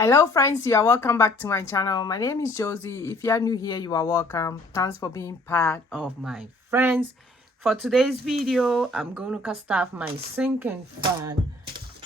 Hello friends, you are welcome back to my channel. My name is Josy. If you are new here, you are welcome. Thanks for being part of my friends. For today's video, I'm going to cast off my sinking fund.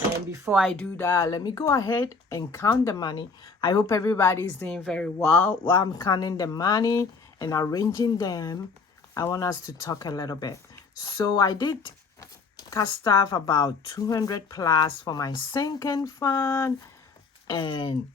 And before I do that, let me go ahead and count the money. I hope everybody is doing very well. While I'm counting the money and arranging them, I want us to talk a little bit. So I did cast off about 200 plus for my sinking fund, and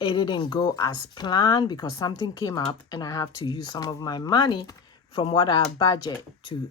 it didn't go as planned because something came up and I have to use some of my money from what I budget to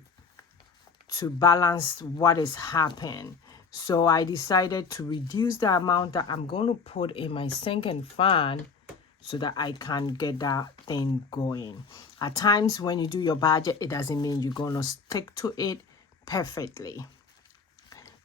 balance what is happening. So I decided to reduce the amount that I'm going to put in my sinking fund so that I can get that thing going. At times when you do your budget, it doesn't mean you're going to stick to it perfectly.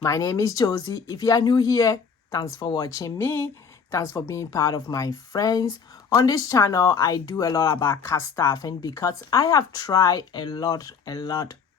My name is Josy. If you are new here, thanks for watching me. Thanks for being part of my friends. On this channel, I do a lot about car staffing because I have tried a lot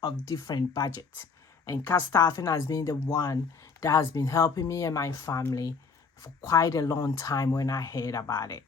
of different budgets. And car staffing has been the one that has been helping me and my family for quite a long time when I heard about it.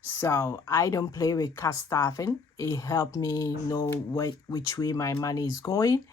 So I don't play with car staffing. It helped me know which way my money is going.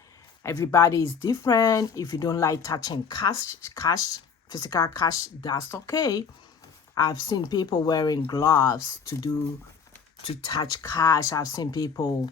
Everybody is different. If you don't like touching cash, physical cash, that's okay. I've seen people wearing gloves to touch cash. I've seen people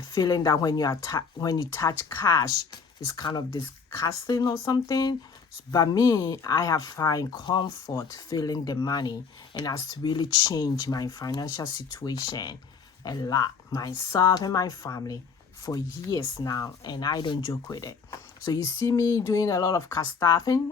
feeling that when you touch cash, it's kind of disgusting or something. But me, I have find comfort feeling the money, and has really changed my financial situation a lot. Myself and my family for years now, and I don't joke with it. So you see me doing a lot of cash staffing.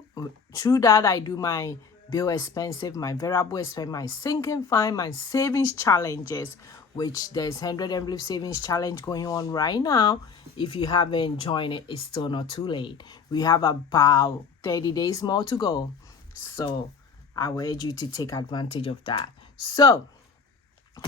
Through that, I do my bill expensive, my variable expense, my sinking fund, my savings challenges, which there's 100 envelope savings challenge going on right now. If you haven't joined it, it's still not too late. We have about 30 days more to go. So I will urge you to take advantage of that. So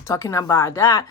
talking about that,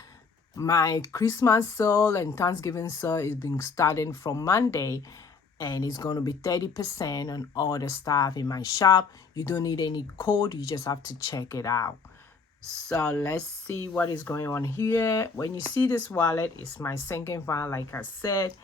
my Christmas sale and Thanksgiving sale is being starting from Monday, and it's going to be 30% on all the stuff in my shop. You don't need any code, you just have to check it out. So let's see what is going on here. When you see this wallet, it's my sinking fund. Like I said,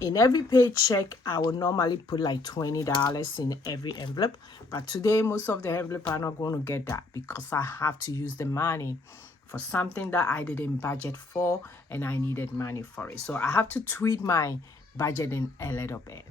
in every paycheck, I will normally put like $20 in every envelope. But today, most of the envelope are not going to get that because I have to use the money for something that I didn't budget for, and I needed money for it. So I have to tweak my budgeting a little bit.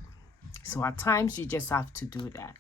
So at times, you just have to do that.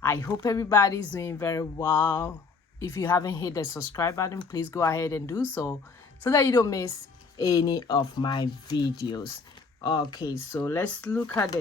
I hope everybody's doing very well. If you haven't hit the subscribe button, please go ahead and do so that you don't miss any of my videos. Okay, so let's look at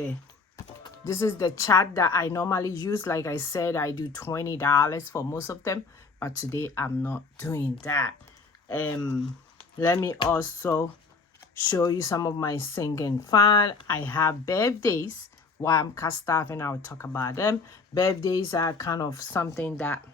this is the chart that I normally use. Like I said, I do $20 for most of them, but today I'm not doing that. Let me also show you some of my sinking fund. I have birthdays. While I'm cast staffing, I'll talk about them. Birthdays are kind of something that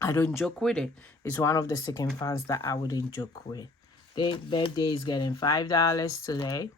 I don't joke with it. It's one of the sinking funds that I wouldn't joke with. The birthday is getting $5 today.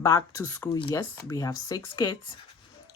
Back to school, yes, we have 6 kids.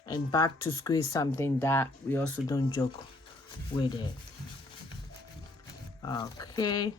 And back to school is something that we also don't joke with it. Okay.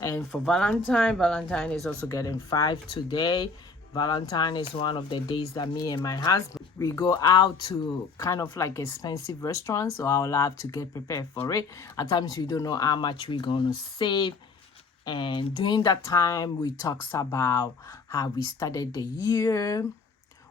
And for Valentine is also getting 5 today. Valentine is one of the days that me and my husband, we go out to kind of like expensive restaurants. So I'll have to get prepared for it. At times we don't know how much we're going to save. And during that time, we talks about how we started the year,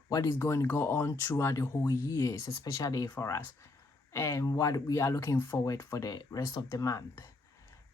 what is going to go on throughout the whole year, especially for us, and what we are looking forward for the rest of the month.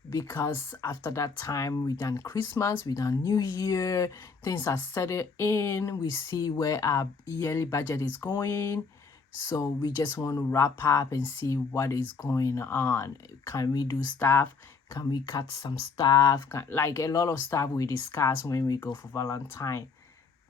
Because after that time, we done Christmas, we done New Year, things are settled in, we see where our yearly budget is going. So we just want to wrap up and see what is going on. Can we do stuff? Can we cut some stuff? Like a lot of stuff we discuss when we go for Valentine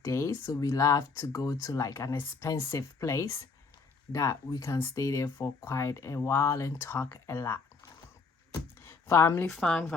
Day. So we love to go to like an expensive place that we can stay there for quite a while and talk a lot. Family fun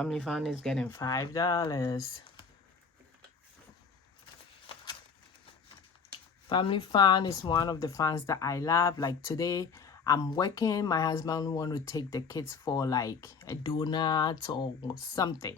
is getting $5. Family fun is one of the funds that I love. Like today, I'm working, my husband want to take the kids for like a donut or something.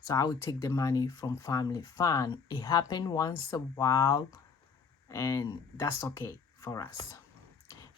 So I would take the money from family fund. It happened once a while, and that's okay for us.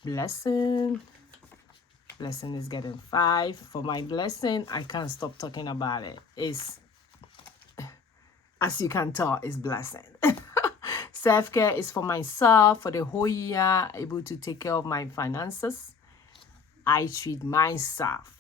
Blessing. Blessing is getting 5. For my blessing, I can't stop talking about it. It's, as you can tell, it's blessing. Self-care is for myself for the whole year, able to take care of my finances. I treat myself.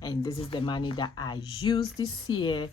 And this is the money that I use this year.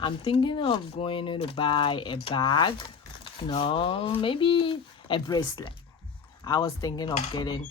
I'm thinking of going to buy a bag. No, maybe a bracelet. I was thinking of getting...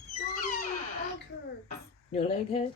Your leg hurt?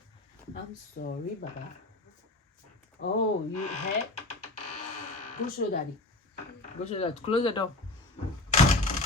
I'm sorry, Baba. Oh, you hurt? Go show daddy. Go show daddy. Close the door.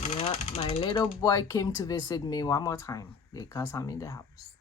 Yeah, my little boy came to visit me one more time because I'm in the house.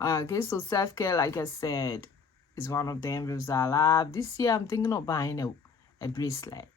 Okay, so self-care, like I said, is one of the envelopes I love. This year, I'm thinking of buying a bracelet.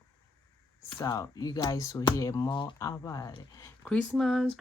So you guys will hear more about it. Christmas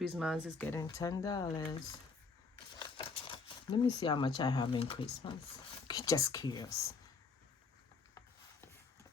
is getting $10. Let me see how much I have in Christmas. Just curious.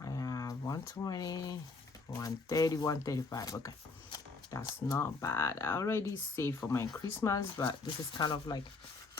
I have 120, 130, 135. Okay, that's not bad. I already saved for my Christmas, but this is kind of like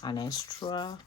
an extra.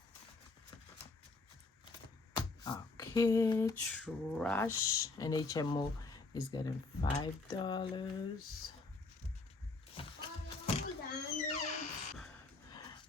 Okay, trash and HMO is getting $5.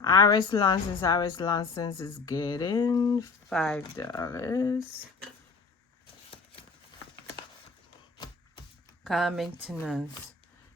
Iris license is getting $5. Car maintenance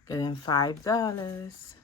getting $5.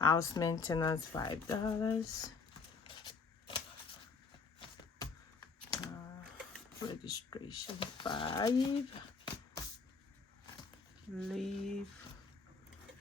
House maintenance $5. Registration 5. Leave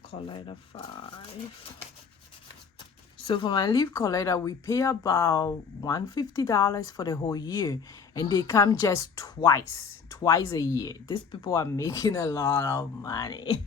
collector 5. So for my leave collector, we pay about $150 for the whole year, and they come just twice a year. These people are making a lot of money.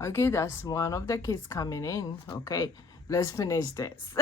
Okay, that's one of the kids coming in. Okay, let's finish this.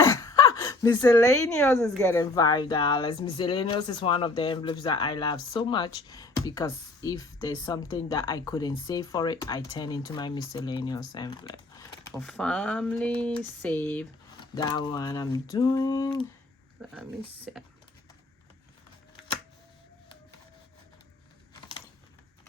Miscellaneous is getting $5. Miscellaneous is one of the envelopes that I love so much because if there's something that I couldn't save for it, I turn into my miscellaneous envelope. For family, save. That one I'm doing. Let me see.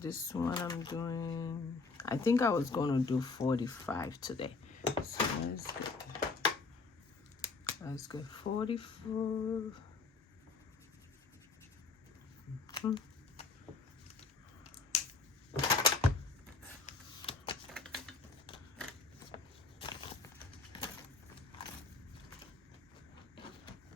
This one I'm doing. I think I was going to do 45 today. So let's go 44.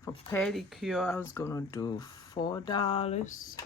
For pedicure, I was going to do $4.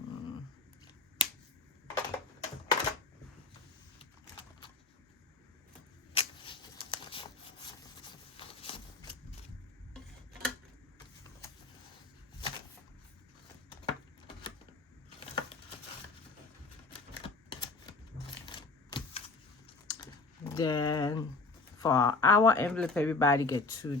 Then for our envelope, everybody get $2.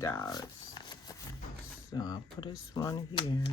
So I'll put this one here.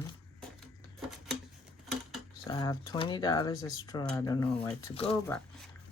So I have $20 extra. I don't know where to go, but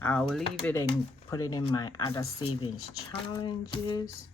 I will leave it and put it in my other savings challenges.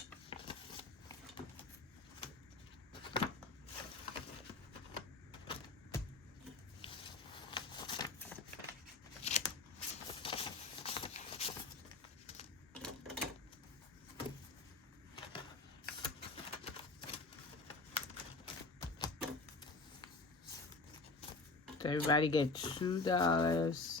So everybody get $2.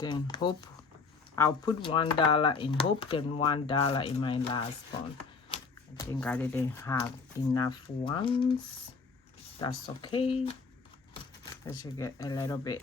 then hope I'll put $1 in hope, then $1 in my last one. I think I didn't have enough ones. That's okay. I should get a little bit.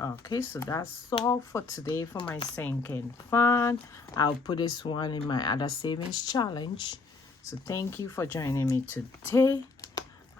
Okay, so that's all for today for my sinking fund. I'll put this one in my other savings challenge. So thank you for joining me today.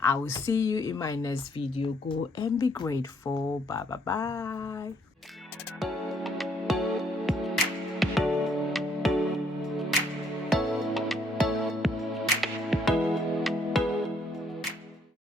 I will see you in my next video. Go and be grateful. Bye bye bye.